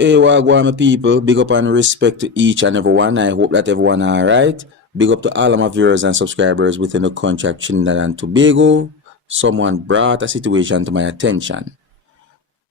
Hey, wagwan my people, big up and respect to each and everyone. I hope that everyone are alright. Big up to all of my viewers and subscribers within the country of Trinidad and Tobago. Someone brought a situation to my attention.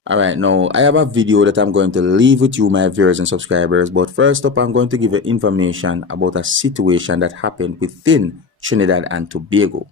Alright, now I have a video that I'm going to leave with you, my viewers and subscribers. But first up, I'm going to give you information about a situation that happened within Trinidad and Tobago.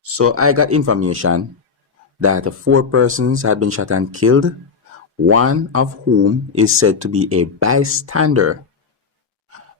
So I got information that 4 persons had been shot and killed, one of whom is said to be a bystander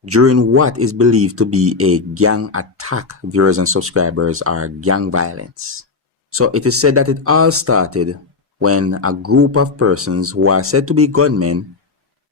during what is believed to be a gang attack, viewers and subscribers, or gang violence. So it is said that it all started when a group of persons who are said to be gunmen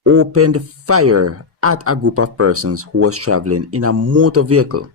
opened fire at a group of persons who was traveling in a motor vehicle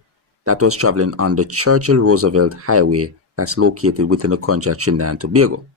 that was traveling on the Churchill-Roosevelt Highway that's located within the country of Trinidad and Tobago.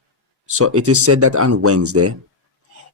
So it is said that on Wednesday,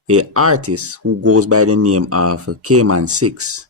an artist who goes by the name of Gvnmen 6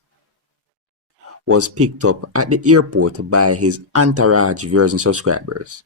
was picked up at the airport by his entourage, viewers and subscribers.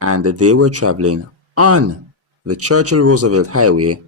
And they were traveling on the Churchill-Roosevelt Highway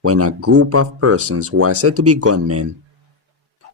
when a group of persons who are said to be gunmen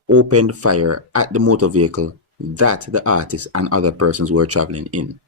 opened fire at the motor vehicle that the artist and other persons were traveling in.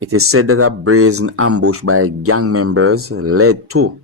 It is said that a brazen ambush by gang members led to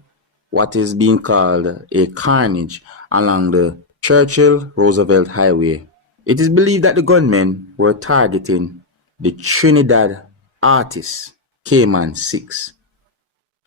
what is being called a carnage along the Churchill-Roosevelt Highway. It is believed that the gunmen were targeting the Trinidad artist Gvnmen 6.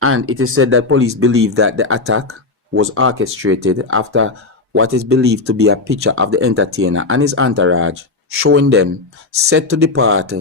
And it is said that police believe that the attack was orchestrated after what is believed to be a picture of the entertainer and his entourage showing them set to depart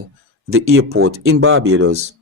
the airport in Barbados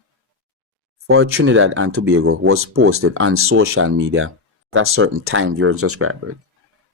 for Trinidad and Tobago was posted on social media at a certain time, viewers and subscribers.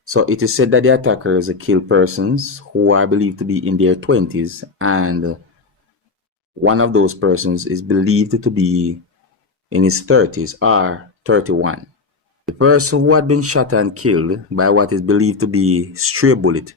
So it is said that the attackers killed persons who are believed to be in their 20s, and one of those persons is believed to be in his 30s or 31. The person who had been shot and killed by what is believed to be stray bullet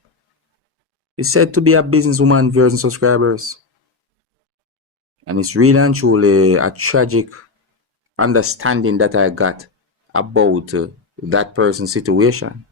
is said to be a businesswoman, viewers and subscribers. And it's really and truly a tragic understanding that I got about that person's situation.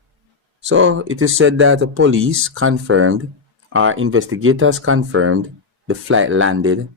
So it is said that the police confirmed, our investigators confirmed, the flight landed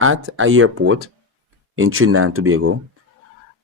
at an airport in Trinidad and Tobago,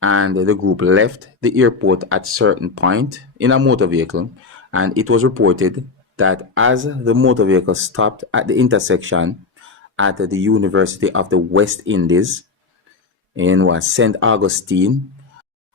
and the group left the airport at certain point in a motor vehicle, and it was reported that as the motor vehicle stopped at the intersection at the University of the West Indies in St. Augustine,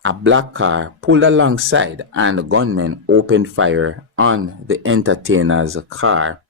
a black car pulled alongside and the gunmen opened fire on the entertainer's car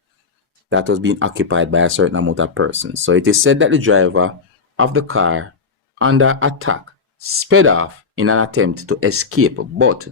that was being occupied by a certain amount of persons. So it is said that the driver of the car under attack sped off in an attempt to escape, but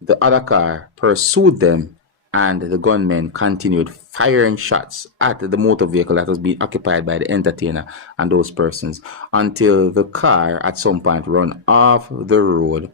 the other car pursued them and the gunmen continued firing shots at the motor vehicle that was being occupied by the entertainer and those persons until the car at some point ran off the road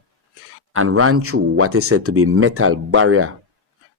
and ran through what is said to be metal barrier,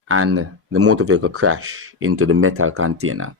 and the motor vehicle crashed into the metal container.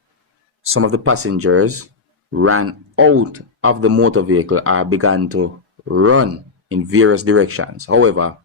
Some of the passengers ran out of the motor vehicle or began to run in various directions. However,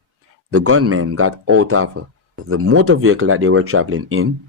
the gunmen got out of the motor vehicle that they were traveling in,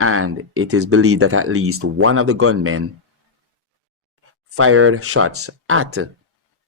and it is believed that at least one of the gunmen fired shots at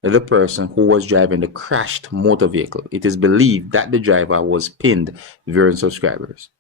the person who was driving the crashed motor vehicle. It is believed that the driver was pinned, viewers and subscribers.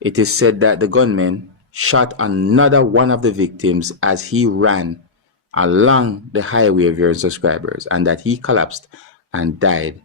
It is said that the gunman shot another one of the victims as he ran along the highway, viewers and subscribers, and that he collapsed and died.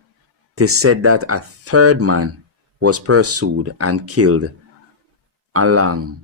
It is said that a third man was pursued and killed along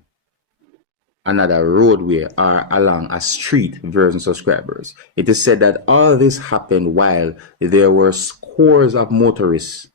another roadway or along a street, viewers and subscribers. It is said that all this happened while there were scores of motorists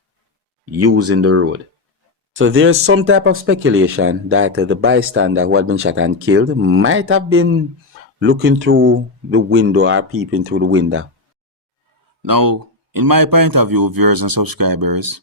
using the road. So there's some type of speculation that the bystander who had been shot and killed might have been looking through the window or peeping through the window. Now, in my point of view, viewers and subscribers,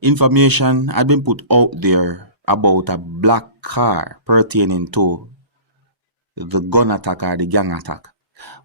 information had been put out there about a black car pertaining to the gun attack or the gang attack.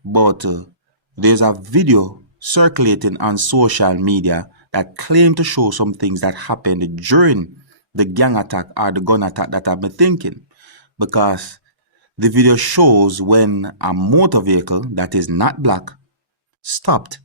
But there's a video circulating on social media that claim to show some things that happened during the gang attack or the gun attack that I've been thinking. Because the video shows when a motor vehicle that is not black stopped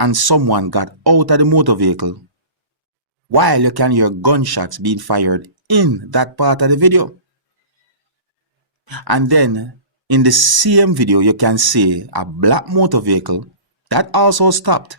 and someone got out of the motor vehicle while you can hear gunshots being fired in that part of the video. And then in the same video, you can see a black motor vehicle that also stopped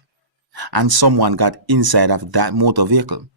and someone got inside of that motor vehicle.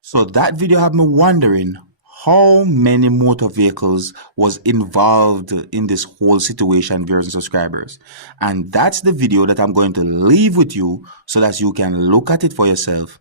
So that video had me wondering how many motor vehicles was involved in this whole situation, viewers and subscribers. And that's the video that I'm going to leave with you so that you can look at it for yourself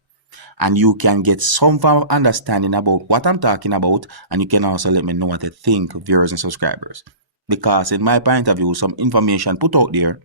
and you can get some form of understanding about what I'm talking about, and you can also let me know what you think, viewers and subscribers. Because in my point of view, some information put out there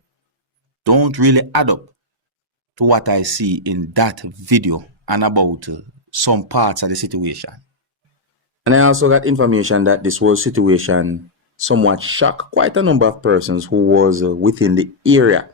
don't really add up to what I see in that video and about some parts of the situation. And I also got information that this whole situation somewhat shocked quite a number of persons who was within the area.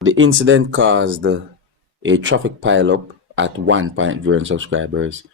The incident caused a traffic pileup at one point, viewers and subscribers.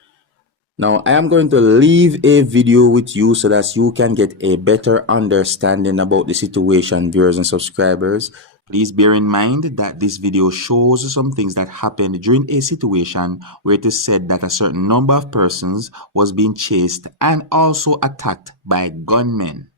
Now, I am going to leave a video with you so that you can get a better understanding about the situation, viewers and subscribers. Please bear in mind that this video shows some things that happened during a situation where it is said that a certain number of persons was being chased and also attacked by gunmen.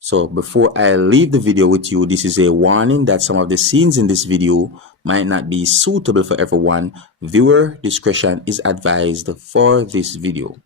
So before I leave the video with you, this is a warning that some of the scenes in this video might not be suitable for everyone. Viewer discretion is advised for this video.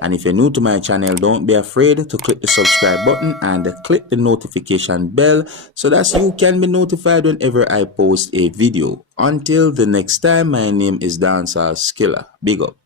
And if you're new to my channel, don't be afraid to click the subscribe button and click the notification bell so that you can be notified whenever I post a video. Until the next time, my name is Dancehall Skilla. Big up.